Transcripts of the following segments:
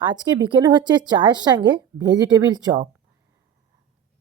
আজকে বিকেলে হচ্ছে চায়ের সঙ্গে ভেজিটেবিল চপ।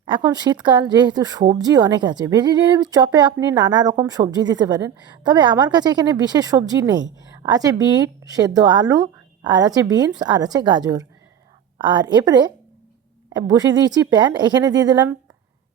এখন শীতকাল, যেহেতু সবজি অনেক আছে, ভেজিটেবিল চপে আপনি নানা রকম সবজি দিতে পারেন। তবে আমার কাছে এখানে বিশেষ সবজি নেই। আছে বিট, সেদ্ধ আলু, আর আছে বিনস, আর আছে গাজর। আর এবারে বসিয়ে দিয়েছি প্যান। এখানে দিয়ে দিলাম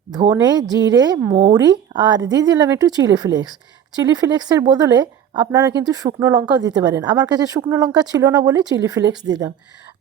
ধনে, জিরে, মৌরি, আর দিয়ে দিলাম একটু চিলি ফ্লেক্স। চিলি ফ্লেক্সের বদলে আপনারা কিন্তু শুকনো লঙ্কাও দিতে পারেন। আমার কাছে শুকনো লঙ্কা ছিল না বলে চিলি ফ্লেক্স দিলাম।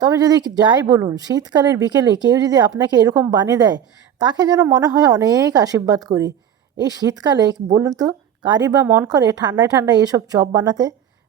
তবে যদি যাই বলুন, শীতকালের বিকেলে কেউ যদি আপনাকে এরকম বানিয়ে দেয়, তাকে যেন মনে হয় অনেক আশীর্বাদ করি। এই শীতকালে বলুন তো, কারই বা মন করে ঠান্ডায় ঠান্ডায় এসব চপ বানাতে?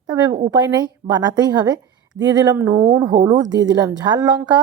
তবে উপায় নেই, বানাতেই হবে। দিয়ে দিলাম নুন, হলুদ, দিয়ে দিলাম ঝাল লঙ্কা,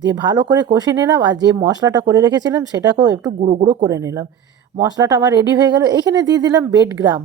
দিয়ে ভালো করে কষিয়ে নিলাম। আর যে মশলাটা করে রেখেছিলাম সেটাকেও একটু গুঁড়ো গুঁড়ো করে নিলাম। মশলাটা আমার রেডি হয়ে গেল। এখানে দিয়ে দিলাম ব্রেড গ্রাম।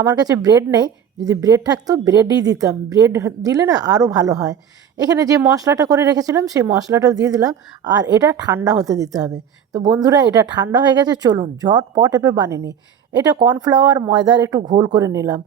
আমার কাছে ব্রেড নেই, যদি ব্রেড থাকতো ব্রেডই দিতাম। ব্রেড দিলে না আরও ভালো হয়। এখানে যে মশলাটা করে রেখেছিলাম সেই মশলাটাও দিয়ে দিলাম। আর এটা ঠান্ডা হতে দিতে হবে। তো বন্ধুরা, এটা ঠান্ডা হয়ে গেছে, চলুন ঝটপট এপে বানিয়ে নিই। এটা কর্নফ্লাওয়ার ময়দার একটু ঘোল করে নিলাম।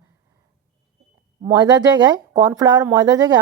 ময়দার জায়গায়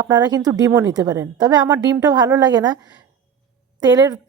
আপনারা কিন্তু ডিমও নিতে পারেন। তবে আমার ডিমটা ভালো লাগে না,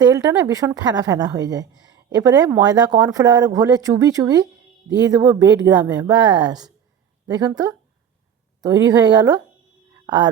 তেলটা না ভীষণ ফেনা ফেনা হয়ে যায়। এরপরে ময়দা কর্নফ্লাওয়ার ঘোলে চুবি চুবি দিয়ে দেবো ব্রেড গ্রামে। ব্যাস, দেখুন তো তৈরি হয়ে গেল। আর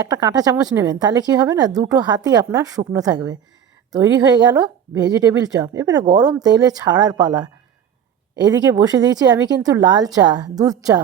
একটা কাঁটা চামচ নেবেন, তাহলে কি হবে না, দুটো হাতই আপনার শুকনো থাকবে। তৈরি হয়ে গেল ভেজিটেবিল চপ। এবারে গরম তেলে ছাড়ার পালা। এদিকে বসে দিয়েছি আমি কিন্তু লাল চা, দুধ চা,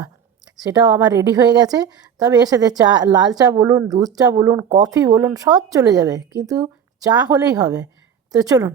সেটাও আমার রেডি হয়ে গেছে। তবে এর সাথে চা, লাল চা বলুন, দুধ চা বলুন, কফি বলুন, সব চলে যাবে, কিন্তু চা হলেই হবে। তো চলুন